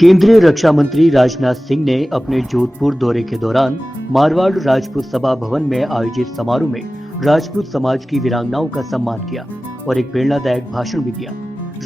केंद्रीय रक्षा मंत्री राजनाथ सिंह ने अपने जोधपुर दौरे के दौरान मारवाड़ राजपूत सभा भवन में आयोजित समारोह में राजपूत समाज की वीरांगनाओं का सम्मान किया और एक प्रेरणादायक भाषण भी दिया।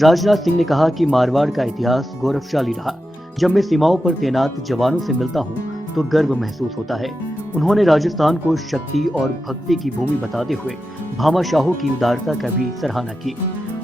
राजनाथ सिंह ने कहा कि मारवाड़ का इतिहास गौरवशाली रहा। जब मैं सीमाओं पर तैनात जवानों से मिलता हूं तो गर्व महसूस होता है। उन्होंने राजस्थान को शक्ति और भक्ति की भूमि बताते हुए भामाशाहों की उदारता का भी सराहना की।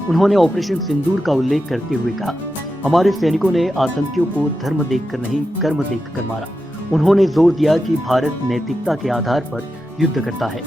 उन्होंने ऑपरेशन सिंदूर का उल्लेख करते हुए कहा, हमारे सैनिकों ने आतंकियों को धर्म देखकर नहीं कर्म देखकर मारा। उन्होंने जोर दिया कि भारत नैतिकता के आधार पर युद्ध करता है।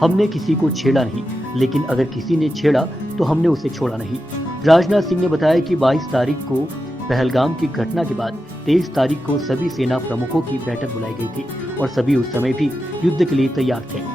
हमने किसी को छेड़ा नहीं, लेकिन अगर किसी ने छेड़ा तो हमने उसे छोड़ा नहीं। राजनाथ सिंह ने बताया कि 22 तारीख को पहलगाम की घटना के बाद 23 तारीख को सभी सेना प्रमुखों की बैठक बुलाई गई थी और सभी उस समय भी युद्ध के लिए तैयार थे।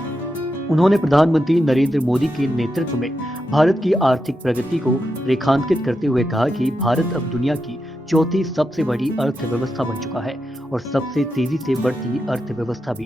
उन्होंने प्रधानमंत्री नरेंद्र मोदी के नेतृत्व में भारत की आर्थिक प्रगति को रेखांकित करते हुए कहा कि भारत अब दुनिया की चौथी सबसे बड़ी अर्थव्यवस्था बन चुका है और सबसे तेजी से बढ़ती अर्थव्यवस्था भी।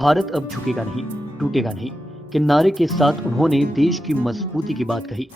भारत अब झुकेगा नहीं, टूटेगा नहीं के नारे के साथ उन्होंने देश की मजबूती की बात कही।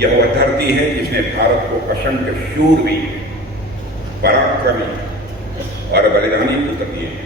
यह वह धरती है जिसने भारत को असंख्य शूरवीर, पराक्रमी और बलिदानी पुत्र दिए हैं।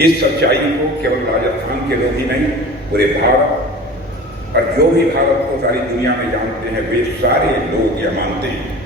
इस सच्चाई को केवल राजस्थान के लोग ही नहीं, पूरे भारत और जो भी भारत को सारी दुनिया में जानते हैं वे सारे लोग यह मानते हैं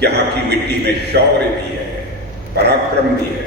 कि यहाँ की मिट्टी में शौर्य भी है, पराक्रम भी है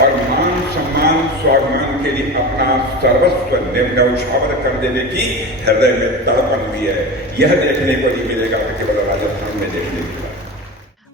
और मान सम्मान स्वाभिमान के लिए अपना सर्वस्व न्यौछावर कर देने की हृदय में तड़पन भी है। यह देखने को नहीं मिलेगा कि केवल राजस्थान में देखने को।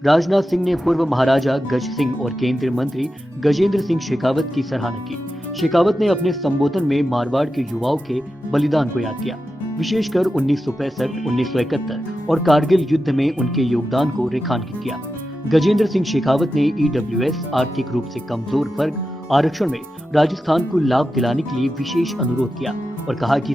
राजनाथ सिंह ने पूर्व महाराजा गज सिंह और केंद्रीय मंत्री गजेंद्र सिंह शेखावत की सराहना की। शेखावत ने अपने संबोधन में मारवाड़ के युवाओं के बलिदान को याद किया, विशेषकर 1965, 1971 और कारगिल युद्ध में उनके योगदान को रेखांकित किया। गजेंद्र सिंह शेखावत ने EWS आर्थिक रूप से कमजोर वर्ग आरक्षण में राजस्थान को लाभ दिलाने के लिए विशेष अनुरोध किया और कहा कि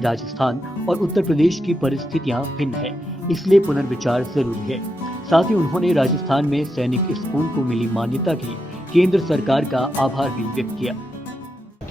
राजस्थान और उत्तर प्रदेश की परिस्थितियां भिन्न है, इसलिए पुनर्विचार जरूरी है। साथ ही उन्होंने राजस्थान में सैनिक स्कूल को मिली मान्यता के लिए केंद्र सरकार का आभार भी व्यक्त किया।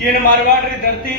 इन मारवाड़ की धरती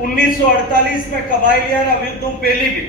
1948 में कबायलिया युद्धों पहले भी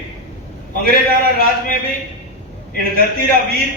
अंग्रेजा राज में भी इन धरती रा वीर,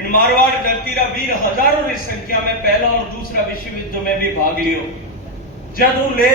इन मारवाड़ धरती रा वीर हजारों की संख्या में पहला और दूसरा विश्व युद्ध में भी भाग लियो। जदू ले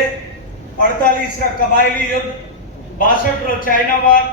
48 का कबायली युद्ध, 62 रो चाइना वार,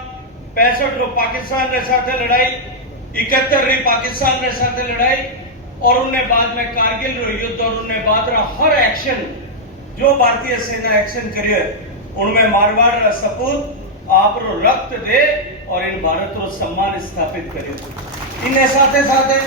65 रो पाकिस्तान के साथ लड़ाई, 71 पाकिस्तान के साथ लड़ाई और उनने बाद में कारगिल रो युद्ध और उनने बाद रा हर एक्शन जो भारतीय सेना एक्शन करिए उनमें मारवाड़ रा सपूत आप रो रक्त दे और इन भारत रो सम्मान स्थापित करे। इनने साथे साथे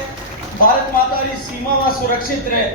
भारत माता री सीमा वा सुरक्षित रहे।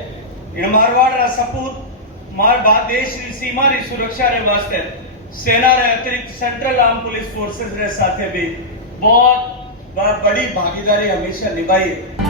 इन मारवाड़ रा सपूत मार देश री सीमा री सुरक्षा रे वास्ते सेना रे अतिरिक्त सेंट्रल आर्म पुलिस फोर्सेस रे साथे भी बहुत बड़ी भागीदारी हमेशा निभाई है।